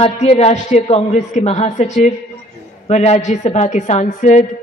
भारतीय राष्ट्रीय कांग्रेस के महासचिव व राज्यसभा के सांसद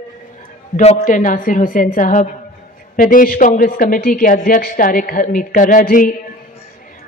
डॉक्टर नासिर हुसैन साहब, प्रदेश कांग्रेस कमेटी के अध्यक्ष तारिक हमीद कर्रा जी,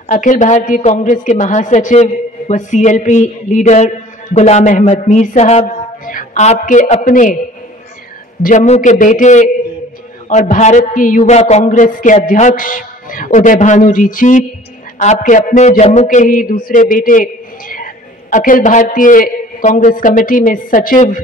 अखिल भारतीय कांग्रेस के महासचिव व सीएलपी लीडर गुलाम अहमद मीर साहब, आपके अपने जम्मू के बेटे और भारत की युवा कांग्रेस के अध्यक्ष उदय भानु जी चीप, आपके अपने जम्मू के ही दूसरे बेटे अखिल भारतीय कांग्रेस कमेटी में सचिव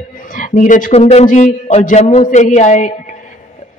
नीरज कुंदन जी, और जम्मू से ही आए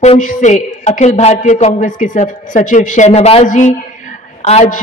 पुंछ से अखिल भारतीय कांग्रेस के सचिव शहनवाज जी। आज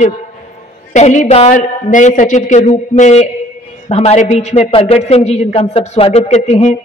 पहली बार नए सचिव के रूप में हमारे बीच में प्रगट सिंह जी, जिनका हम सब स्वागत करते हैं,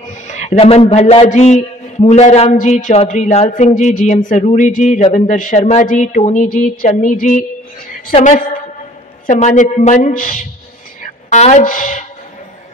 रमन भल्ला जी, मूलाराम जी, चौधरी लाल सिंह जी, जीएम सरूरी जी, रविंदर शर्मा जी, टोनी जी, चन्नी जी, समस्त सम्मानित मंच। आज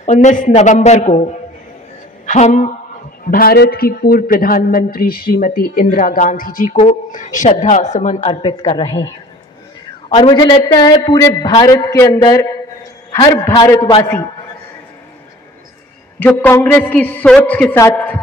19 नवंबर को हम भारत की पूर्व प्रधानमंत्री श्रीमती इंदिरा गांधी जी को श्रद्धा सुमन अर्पित कर रहे हैं, और मुझे लगता है पूरे भारत के अंदर हर भारतवासी जो कांग्रेस की सोच के साथ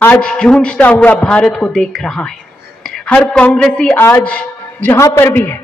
आज जूझता हुआ भारत को देख रहा है, हर कांग्रेसी आज जहां पर भी है,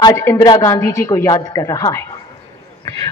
आज इंदिरा गांधी जी को याद कर रहा है।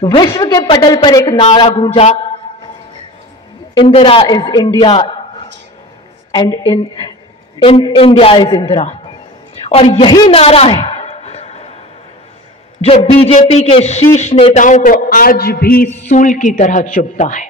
विश्व के पटल पर एक नारा गूंजा, Indira is India and India is Indira, और यही नारा है जो बीजेपी के शीर्ष नेताओं को आज भी सूल की तरह चुभता है,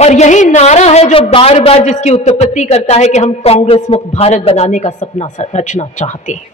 और यही नारा है जो बार बार जिसकी उत्पत्ति करता है कि हम कांग्रेस मुक्त भारत बनाने का सपना रचना चाहते हैं।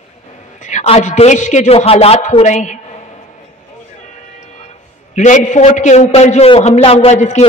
आज देश के जो हालात हो रहे हैं, रेड फोर्ट के ऊपर जो हमला हुआ जिसकी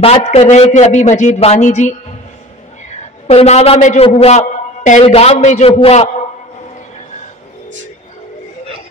बात कर रहे थे अभी मजीद वानी जी, पुलवामा में जो हुआ, पहलगाम में जो हुआ,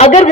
अगर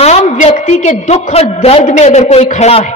आम व्यक्ति के दुख और दर्द में अगर कोई खड़ा है,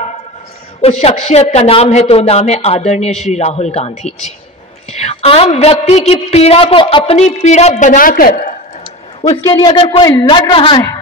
उस शख्सियत का नाम है तो नाम है आदरणीय श्री राहुल गांधी जी। आम व्यक्ति की पीड़ा को अपनी पीड़ा बनाकर उसके लिए अगर कोई लड़ रहा है,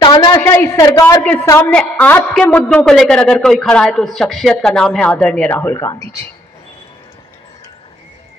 तानाशाही सरकार के सामने आपके मुद्दों को लेकर अगर कोई खड़ा है, तो उस शख्सियत का नाम है आदरणीय राहुल गांधी जी।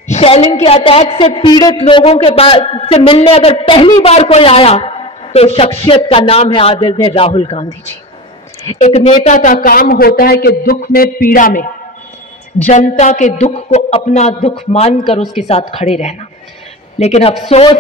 शेलिंग के अटैक से पीड़ित लोगों के से मिलने अगर पहली बार कोई आया, तो शख्सियत का नाम है आदरणीय राहुल गांधी जी। एक नेता का काम होता है कि दुख में, पीड़ा में जनता के दुख को अपना दुख मानकर उसके साथ खड़े रहना। लेकिन अफसोस,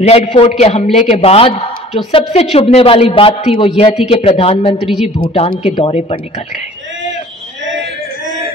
रेड फोर्ट के हमले के बाद जो सबसे चुभने वाली बात थी वो यह थी कि प्रधानमंत्री जी भूटान के दौरे पर निकल गए।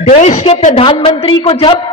देश के प्रधानमंत्री को जब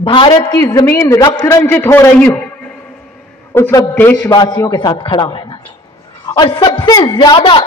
भारत की जमीन रक्त रंजित हो रही हो, उस वक्त देशवासियों के साथ खड़ा रहना चाहिए। और सबसे ज्यादा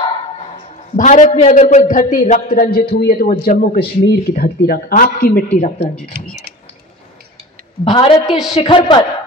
भारत में अगर कोई धरती रक्त रंजित हुई है तो वो जम्मू कश्मीर की धरती, आपकी मिट्टी रक्त रंजित हुई है। भारत के शिखर पर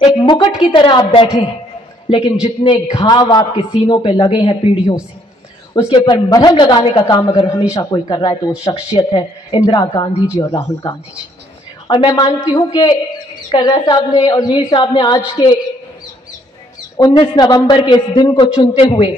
एक मुकुट की तरह आप बैठे हैं, लेकिन जितने घाव आपके सीनों पे लगे हैं पीढ़ियों से, उसके ऊपर मरहम लगाने का काम अगर हमेशा कोई कर रहा है तो वो शख्सियत है इंदिरा गांधी जी और राहुल गांधी जी। और मैं मानती हूं कि कर्रा साहब ने और मीर साहब ने आज के 19 नवंबर के इस दिन को चुनते हुए,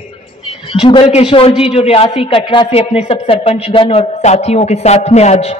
जुगल किशोर जी जो रियासी कटरा से अपने सब सरपंचगण और साथियों के साथ में आज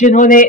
जिन्होंने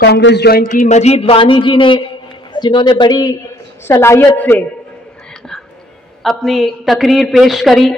कांग्रेस ज्वाइन की, मजीद वानी जी ने जिन्होंने बड़ी सलाहियत से अपनी तकरीर पेश करी,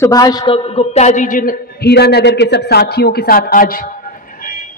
सुभाष गुप्ता जी जिन हीरानगर के सब साथियों के साथ आज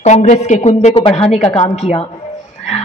कांग्रेस के कुनबे को बढ़ाने का काम किया।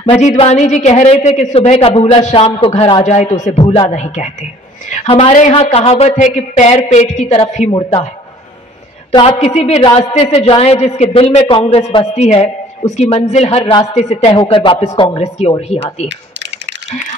मजीद वानी जी कह रहे थे कि सुबह का भूला शाम को घर आ जाए तो उसे भूला नहीं कहते। हमारे यहाँ कहावत है कि पैर पेट की तरफ ही मुड़ता है। तो आप किसी भी रास्ते से जाएं जिसके दिल में कांग्रेस बसती है, उसकी मंजिल हर रास्ते से तय होकर वापस कांग्रेस की ओर ही आती है।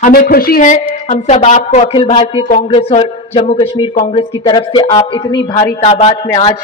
हमें खुशी है, हम सब आपको अखिल भारतीय कांग्रेस और जम्मू कश्मीर कांग्रेस की तरफ से आप इतनी भारी तादाद में आज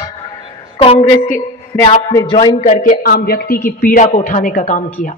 कांग्रेस में आपने ज्वाइन करके आम व्यक्ति की पीड़ा को उठाने का काम किया।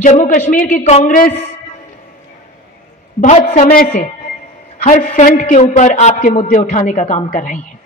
जम्मू कश्मीर की कांग्रेस बहुत समय से हर फ्रंट के ऊपर आपके मुद्दे उठाने का काम कर रही है।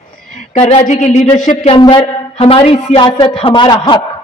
कर्रा जी की लीडरशिप के अंदर हमारी सियासत हमारा हक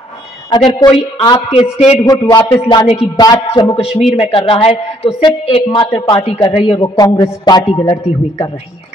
अगर कोई आपके स्टेटहुड वापस लाने की बात जम्मू कश्मीर में कर रहा है तो सिर्फ एकमात्र पार्टी कर रही है, वो कांग्रेस पार्टी लड़ती हुई कर रही है।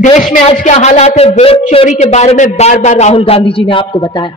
देश में आज क्या हालात है, वोट चोरी के बारे में बार बार राहुल गांधी जी ने आपको बताया।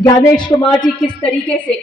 ज्ञानेश कुमार जी किस तरीके से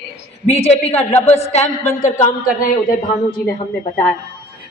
बीजेपी का रबर स्टैंप बनकर काम कर रहे हैं, उदय भानु जी ने हमने बताया।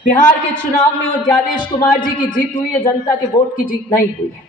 बिहार के चुनाव में और ज्ञानेश कुमार जी की जीत हुई है, जनता के वोट की जीत नहीं हुई है।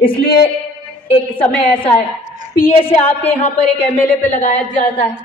इसलिए एक समय ऐसा है, पीए से आपके यहाँ पर एक एमएलए पे लगाया जाता है,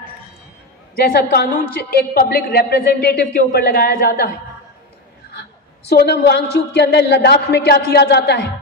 जैसा कानून एक पब्लिक रिप्रेजेंटेटिव के ऊपर लगाया जाता है। सोनम वांगचुक के अंदर लद्दाख में क्या किया जाता है,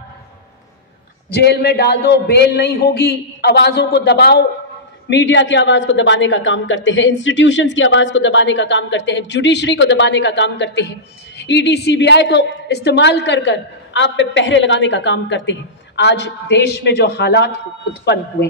जेल में डाल दो, बेल नहीं होगी, आवाजों को दबाओ, मीडिया की आवाज को दबाने का काम करते हैं, इंस्टीट्यूशंस की आवाज को दबाने का काम करते हैं, जुडिशरी को दबाने का काम करते हैं, ईडी सीबीआई को इस्तेमाल कर कर आप पे पहरे लगाने का काम करते हैं। आज देश में जो हालात उत्पन्न हुए,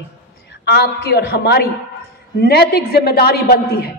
आपकी और हमारी नैतिक जिम्मेदारी बनती है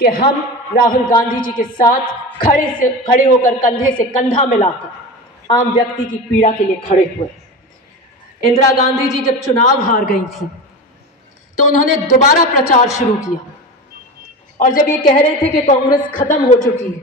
कि हम राहुल गांधी जी के साथ खड़े होकर कंधे से कंधा मिलाकर आम व्यक्ति की पीड़ा के लिए खड़े हुए। इंदिरा गांधी जी जब चुनाव हार गई थी तो उन्होंने दोबारा प्रचार शुरू किया, और जब ये कह रहे थे कि कांग्रेस खत्म हो चुकी है,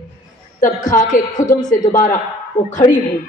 तब खाके खुदम से दोबारा वो खड़ी हुई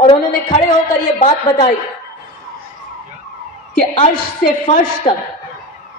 और उन्होंने खड़े होकर ये बात बताई कि अर्श से फर्श तक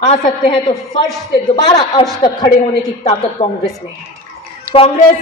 आ सकते हैं तो फर्श से दोबारा अर्श तक खड़े होने की ताकत कांग्रेस में है। कांग्रेस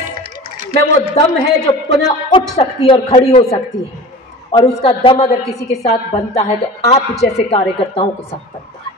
में वो दम है जो पुनः उठ सकती है और खड़ी हो सकती है, और उसका दम अगर किसी के साथ बनता है तो आप जैसे कार्यकर्ताओं के साथ बनता है।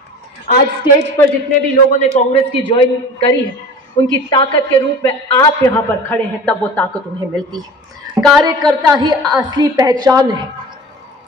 आज स्टेज पर जितने भी लोगों ने कांग्रेस की ज्वाइन करी है, उनकी ताकत के रूप में आप यहां पर खड़े हैं, तब वो ताकत उन्हें मिलती है। कार्यकर्ता ही असली पहचान है,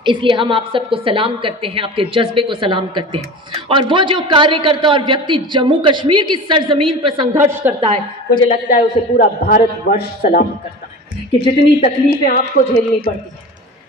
इसलिए हम आप सबको सलाम करते हैं, आपके जज्बे को सलाम करते हैं। और वो जो कार्यकर्ता और व्यक्ति जम्मू कश्मीर की सरजमीन पर संघर्ष करता है, मुझे लगता है उसे पूरा भारतवर्ष सलाम करता है कि जितनी तकलीफें आपको झेलनी पड़ती हैं,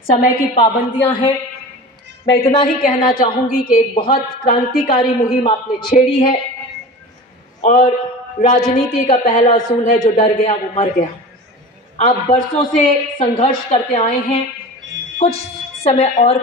समय की पाबंदियां हैं। मैं इतना ही कहना चाहूंगी कि एक बहुत क्रांतिकारी मुहिम आपने छेड़ी है, और राजनीति का पहला असूल है जो डर गया वो मर गया। आप बरसों से संघर्ष करते आए हैं, कुछ समय और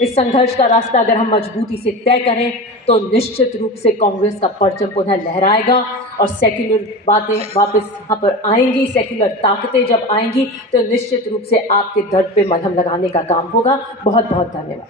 इस संघर्ष का रास्ता अगर हम मजबूती से तय करें तो निश्चित रूप से कांग्रेस का परचम पुनः लहराएगा और सेक्युलर बातें वापस यहाँ पर आएंगी, सेक्युलर ताकतें जब आएंगी तो निश्चित रूप से आपके दर्द पे मलहम लगाने का काम होगा। बहुत बहुत धन्यवाद।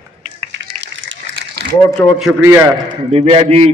बहुत बहुत शुक्रिया दिव्या जी।